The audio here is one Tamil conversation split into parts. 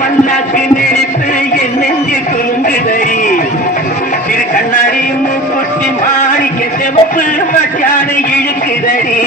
பல்லாக்கு நெருப்பு என் நெஞ்சு குலுங்குதடி திரு கண்ணாடி மூக்குத்தி மாணிக்க செவப்பு மச்சான இழுக்குதடி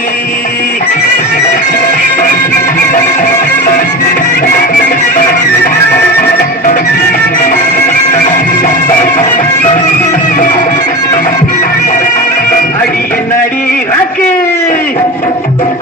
அடி என்னடி ராக்கு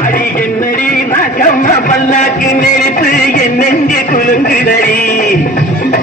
அடி என்னடி ராக்கம்மா பல்லாக்கு நெருப்பு என் நெஞ்சு குலுங்குதடி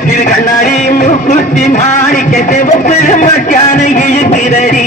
திரு கண்ணாடி மூக்குத்தி மாணிக்க செவப்பு மச்சான இழுக்குதடி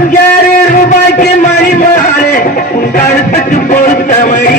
₹5 மணி மாலை உன் கழுத்துக்கு பொருத்தமடி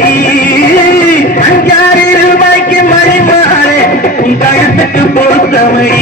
₹5 மணி மாலை உன் கழுத்துக்கு பொருத்தமடி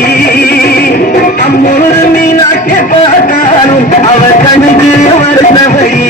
அம்மூரு மீனாக்க பார்த்தாலும் அவர் கண்ணுக்கு வருத்தமடி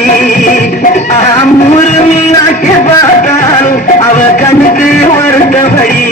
அம்மூரு மீனாக்க பார்த்தாலும் அவர் கண்ணுக்கு வருத்தமடி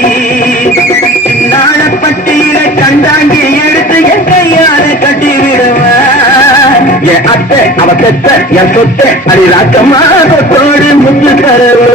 நாளப்பட்டியில கண்டாங்கி எடுத்து என் கையால கட்டி விடுவார் என் அத்தை அவ செத்த என் சொத்த அடி ராக்கம்மா கொத்தோடு முத்து தரவு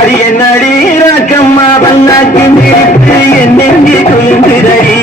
அடி என்னடி ராக்கம்மா பல்லாக்கி நிறுத்து என் நெஞ்சி துங்குதடி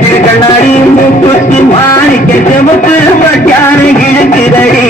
திரு கண்ணாடி முக்குத்தி மாணிக்க செவப்பு மச்சான இழுக்குதடி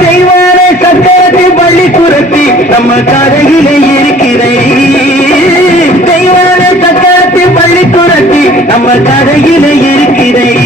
தெய்வானை சக்கரத்து பள்ளி குரத்தி நம்ம கரையிலே இருக்கிறேன் தெய்வானை சக்கரத்து பள்ளி குரத்தி நம்ம கரையிலே இருக்கிறேன்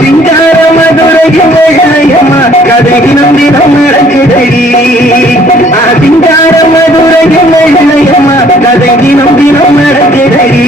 சிங்கார மதுரையும் வேளையம்மா கதை தினம் தினம் நடக்குதடி சிங்கார மதுரையும் வேளையம்மா கதை தினம் தினம் நடக்குதடி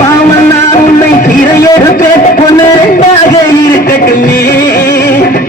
பாவன் நான் உன்னை சிறையெடுப்பேன் ஒன்னு ரெண்டாக இருக்கட்டுமே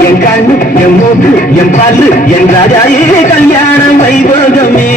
என் கண்ணு என் மூக்கு என் பல்லு என் ராஜாயே கல்யாண வைபோகமே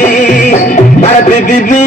அடக்கு